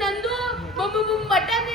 ನಂದು ಮಟನ್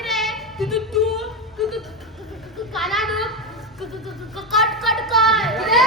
तू कानाडू cut cut काय रे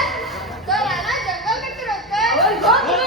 तो याला जंगल में रहता है और बहुत बड़ा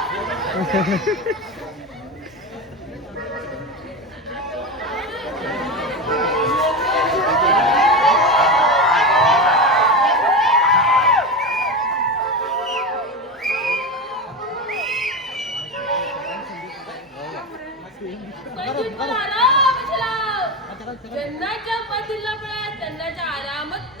त्यांच्या आरामत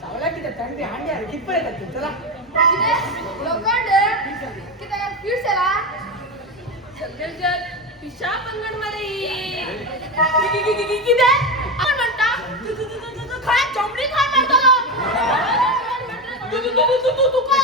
सावला किती थंडी हांडी आहे किती येतात चला किती लोखंड किती फिरसेला सगळ्यांच्या पिशा पंगड मध्ये किती आपण म्हणता काय चमडी खाय म्हणतो तू का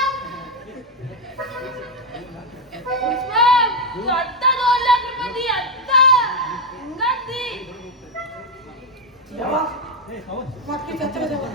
तू आत्ता 2 लाख रुपये दी आत्ता इंगात दी जावा मागची जत्रा जावा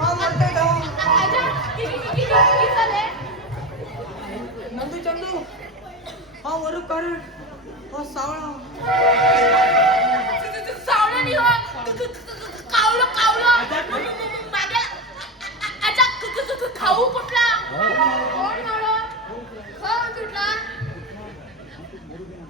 हा म्हणते जावा आजा किती झाले नंदू चंदू हा वरू कर हा सावळा सावळा नाही हो कावलं माझ्या आजा खाऊ कुठला कोण म्हणा खाऊ कुठला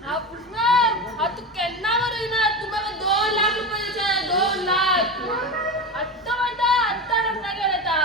हा कृष्ण हा तू केन्नावर येणार तुम्हाला 2 लाख रुपये द्यायचे 2 लाख आत्ता रंगा गेला था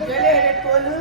गेले रे कोलू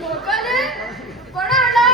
कोकले कोणा आला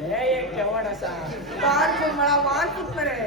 हे एक केवड असा वार को मला वार कुठ रे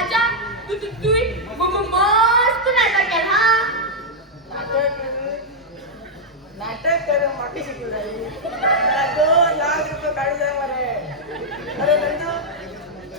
आजा तू मस्त नाटक आहे हा नाटक कर माती शिकू राहिली मला 2 लाख रुपये काढू द्या मरे अरे नंदू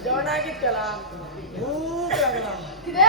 जेवणा कित केला भूक लागला किती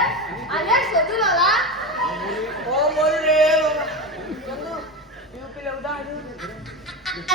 आल्या शोधून आला हो बोल रे बाबा नंदू युपीला उदाहरण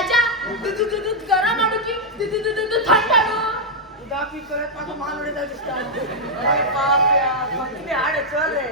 आजा तू गरम आडू की तू थंड आडू उदाकी करत माझा मान उडीचा दिसता अरे बाप रे किती हाड आहे, चल रे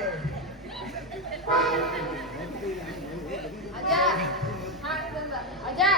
आजा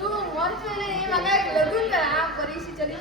तू वर्षले मला एक लगून करा परीक्षे चली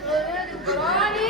तू करो आणि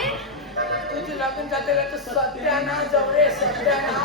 तुझी लागून जाते तर सत्याना जवळे सत्याना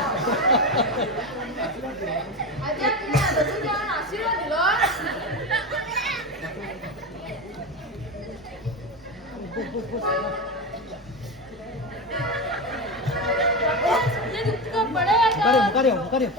आजा तुला लगून जेवण आशीर्वाद दिलो ये तुझको पड़ेगा करियो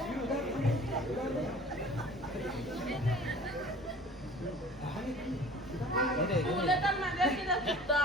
तुला तर माझ्या किती चुकता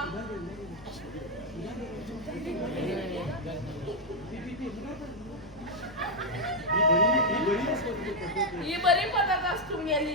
ही बरी पद्धत असतो गेली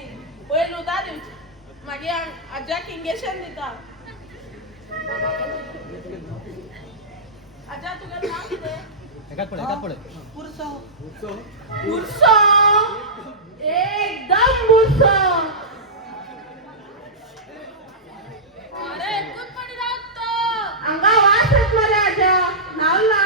पहिले नव्हता दिवशी मागे आजा इंजेक्शन दिता आजा तुझं नाव किती एकात पडे पुरसा बुरसा एकदम बुरसा अरे एकूण पडी लागतो अंगा वास येत मला आजा नावला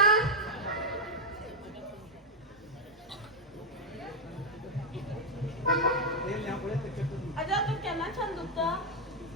आजा तू केना छान दुखता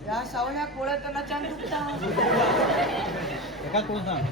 या सावल्या पोळ्या त्यांना छान दुखता एकात कोण सांग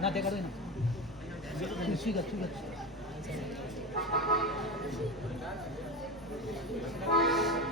ना ते काढू ना स्वीकार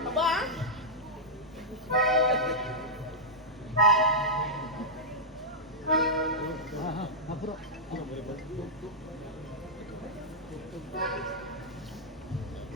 बाबा हा पुरो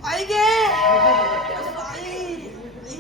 आई गे आई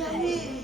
आई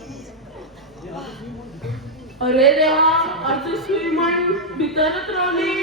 अरे देवा अर्ध श्रीमण भितरच रावली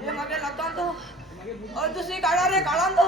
हे मागे लागतो तो दुसरी काढा रे काढा तो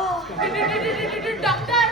डॉक्टर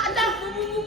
आता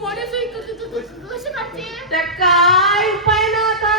मोठे सुई कशी काढते ते काय उपाय नव्हता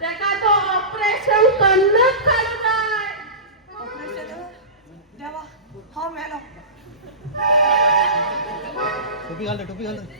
त्याका तो ऑपरेशन करणंच काढू काय ऑपरेशन देवा हा मेलो टोपी घाल रे, टोपी घाल रे.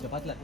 चपातला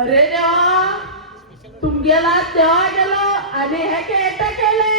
अरे देवा तुम गेला तेव्हा गेलो आणि हे केट केले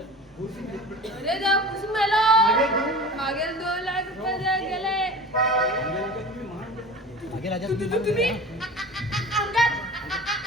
अरे देवा कुसुम मेलो मागेल 2 लाख रुपये गेले आगे राजा तुम्ही अंगात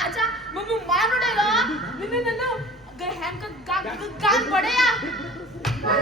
अच्छा मग मारू नाही ना अगर हॅम का गान पडे या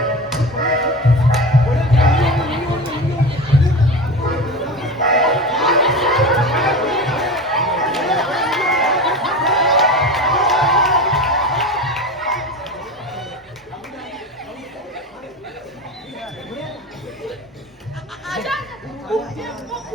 अच्छा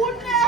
उठ रे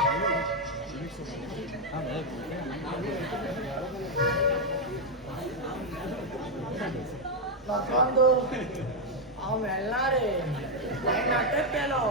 लागतो हा मेलना रे नाही नाटक केलो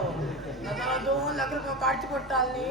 आता 2 लाख रुपये काढची पडटाली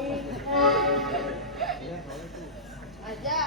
आजा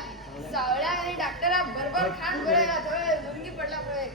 सावळ्या आणि डॉक्टरा बरोबर खान बरे थोडे लुंगी पडला पळे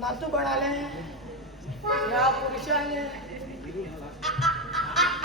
नातू कोणाले या पुरुषाने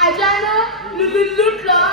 अजानं लुटलं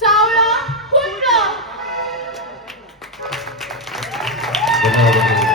सावळा फुटलं